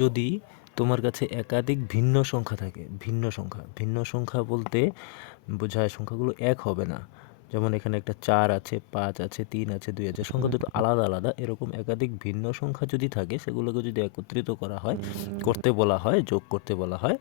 যদি তোমার কাছে একাধিক ভিন্ন সংখ্যা থাকে, ভিন্ন সংখ্যা বলতে বোঝায় সংখ্যাগুলো এক হবে না। যেমন এখানে একটা 4 আছে, 5 আছে, 3 আছে, 2 আছে, সংখ্যা দুটো আলাদা আলাদা। এরকম একাধিক ভিন্ন সংখ্যা যদি থাকে, সেগুলোকে যদি একত্রিত করা হয়, করতে বলা হয়, যোগ করতে বলা হয়।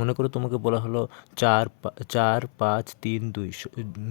মনে করো তোমাকে বলা হলো 4, 5, 3, 2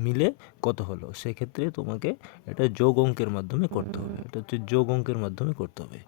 মিলে কত হলো, সেক্ষেত্রে তোমাকে এটা যোগ অঙ্কের মাধ্যমে করতে হবে। এটা হচ্ছে যোগ অঙ্কের মাধ্যমে করতে হবে।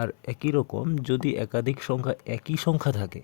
আর একই রকম যদি একাধিক সংখ্যা একই সংখ্যা থাকে,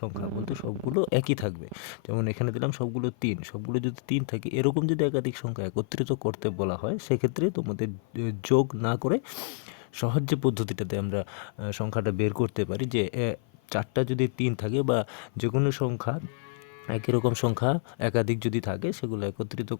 সংখ্যা বলতে সবগুলো একই থাকবে, যেমন এখানে দিলাম সবগুলো 3, সবগুলো যদি 3 থাকে, এরকম যদি একাধিক সংখ্যা একত্রিত করতে বলা হয়, সেক্ষেত্রে তোমাদের যোগ না করে সহজ যে পদ্ধতিটাতে আমরা সংখ্যাটা বের করতে পারি, যে 4টা যদি 3 থাকে বা যে কোনো সংখ্যা, একই রকম সংখ্যা একাধিক যদি থাকে, সেগুলো একত্রিত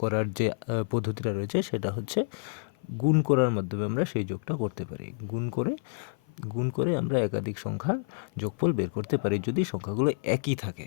করার যে পদ্ধতিটা রয়েছে, সেটা হচ্ছে গুণ করার মাধ্যমে আমরা সেই যোগটা করতে পারি। গুণ করে আমরা একাধিক সংখ্যার যোগফল বের করতে পারি যদি সংখ্যাগুলো একই থাকে।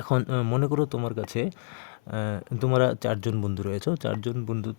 এখন মনে করো তোমার কাছে তোমরা 4জন বন্ধু রয়েছো, 4জন বন্ধু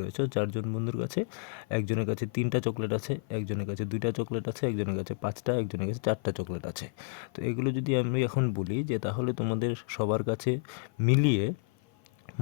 রয়েছো। 4জন বন্ধুর কাছে একজনের কাছে 3টা চকলেট আছে, একজনের কাছে 2টা চকলেট আছে, একজনের কাছে 5টা, একজনের কাছে 4টা চকলেট আছে। তো এগুলো যদি আমি এখন বলি যে তাহলে তোমাদের সবার কাছে মিলিয়ে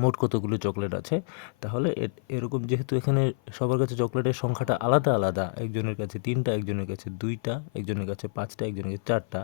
মোট কতগুলো চকলেট আছে, তাহলে এরকম যেহেতু এখানে সবার কাছে চকলেটের সংখ্যাটা আলাদা আলাদা, একজনের কাছে 3টা, একজনের কাছে 2টা, একজনের কাছে 5টা, একজনের কাছে 4টা,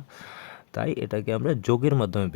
তাই এটাকে আমরা যোগের মাধ্যমে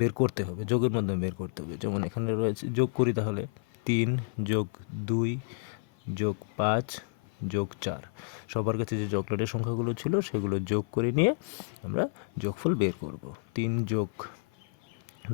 বের করতে হবে, যোগের মাধ্যমে বের করতে হবে। যেমন এখানে রয়েছে, যোগ করি তাহলে 3 যোগ 2 যোগ 5 যোগ 4, সবার কাছে যে চকলেটের সংখ্যাগুলো ছিল সেগুলো যোগ করে নিয়ে আমরা যোগফল বের করব। 3 যোগ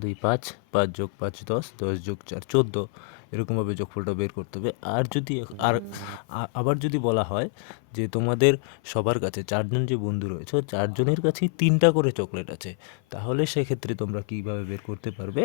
2 5, 5 যোগ 5 10, 10 যোগ 4 14, এরকমভাবে যোগফলটা বের করতে হবে। আর যদি আবার যদি বলা হয় যে তোমাদের সবার কাছে 4জন যে বন্ধু রয়েছে, 4জনের কাছেই 3টা করে চকলেট আছে, তাহলে সেক্ষেত্রে তোমরা কীভাবে বের করতে পারবে,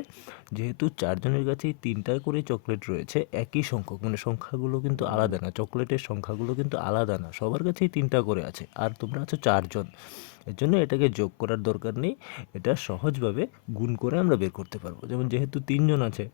যেহেতু 4জনের কাছেই 3টা করে চকলেট রয়েছে, একই সংখ্যক, মানে সংখ্যাগুলো কিন্তু আলাদা না, চকলেটের সংখ্যাগুলো কিন্তু আলাদা না, সবার কাছেই 3টা করে আছে, আর তোমরা আছো 4জন, এর জন্য এটাকে যোগ করার দরকার নেই, এটা সহজভাবে গুণ করে আমরা বের করতে পারবো। যেমন যেহেতু 3জন আছে,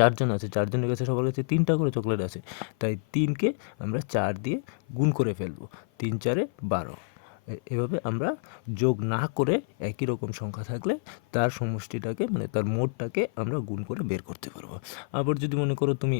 4জন আছে, 4জনের কাছে সবার কাছে 3টা করে চকলেট আছে, তাই 3কে আমরা 4 দিয়ে গুণ করে ফেলবো, 3 4 12। এভাবে আমরা যোগ না করে একই রকম সংখ্যা থাকলে তার সমষ্টিটাকে, মানে তার মোটটাকে আমরা গুণ করে বের করতে পারবো। আবার যদি মনে করো তুমি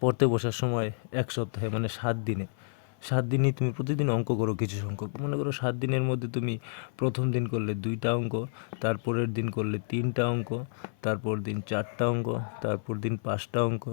পড়তে বসার সময় এক সপ্তাহে, মানে 7 দিনই তুমি প্রতিদিন অঙ্ক করো কিছু সংখ্যক, মনে করো 7 দিনের মধ্যে তুমি প্রথম দিন করলে 2টা অঙ্ক, তারপরের দিন করলে 3টা অঙ্ক, তারপর দিন 4টা অঙ্ক, তারপর দিন 5টা অঙ্ক,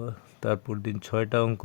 তারপর দিন 6টা অঙ্ক,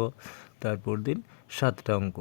তারপর দিন 7টা অঙ্ক,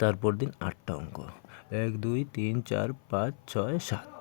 তারপর দিন 8টা অঙ্ক, 1 2 3 4 5 6 7,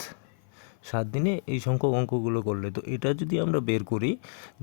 7 দিনে এই সংখ্যক অঙ্কগুলো করলে, তো এটা যদি আমরা বের করি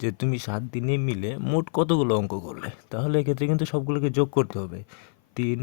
যে তুমি 7 দিনে মিলে মোট কতগুলো অঙ্ক করলে, তাহলে এক্ষেত্রে কিন্তু সবগুলোকে যোগ করতে হবে। 3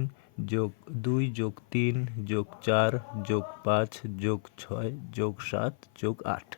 যোগ 2 যোগ 3 যোগ 4 যোগ 5 যোগ 6 যোগ 7 যোগ 8,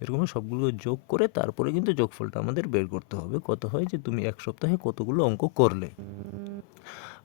এরকম সবগুলো যোগ করে তারপরে কিন্তু যোগফলটা আমাদের বের করতে হবে, কত হয় যে তুমি এক সপ্তাহে কতগুলো অঙ্ক করলে।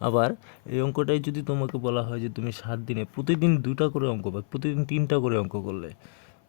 আবার এই অঙ্কটাই যদি তোমাকে বলা হয় যে তুমি 7 দিনে প্রতিদিন 2টা করে অঙ্ক বা প্রতিদিন 3টা করে অঙ্ক করলে,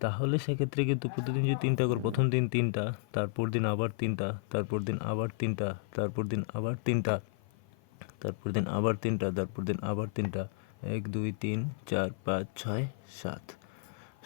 তাহলে সেক্ষেত্রে কিন্তু প্রতিদিন যদি 3টা করে, প্রথম দিন 3টা, তারপর দিন আবার 3টা, তারপর দিন আবার 3টা, তারপর দিন আবার 3টা, তারপর দিন আবার 3টা, তারপর দিন আবার 3টা, 1 2 3 4 5 6 7,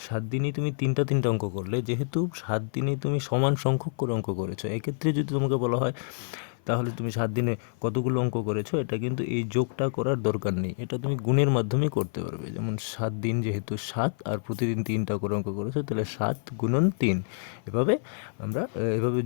7 দিনই তুমি 3টা অঙ্ক করলে, যেহেতু 7 দিনেই তুমি সমান সংখ্যক করে অঙ্ক করেছো, এক্ষেত্রে যদি তোমাকে বলা হয় তাহলে তুমি 7 দিনে কতগুলো অঙ্ক করেছো, এটা কিন্তু এই যোগটা করার দরকার নেই, এটা তুমি গুণের মাধ্যমে করতে পারবে। যেমন 7 দিন যেহেতু 7, আর প্রতিদিন 3টা করে অঙ্ক করেছো, তাহলে 7 গুণন 3, এভাবে আমরা এভাবে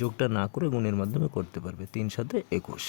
যোগটা না করে গুণের মাধ্যমে করতে পারবে। 3 7 21,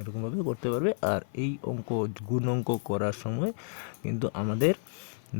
এরকমভাবে করতে পারবে। আর এই গুণ অঙ্ক করার সময় কিন্তু আমাদের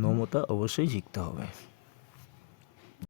নমতা অবশ্যই শিখতে হবে।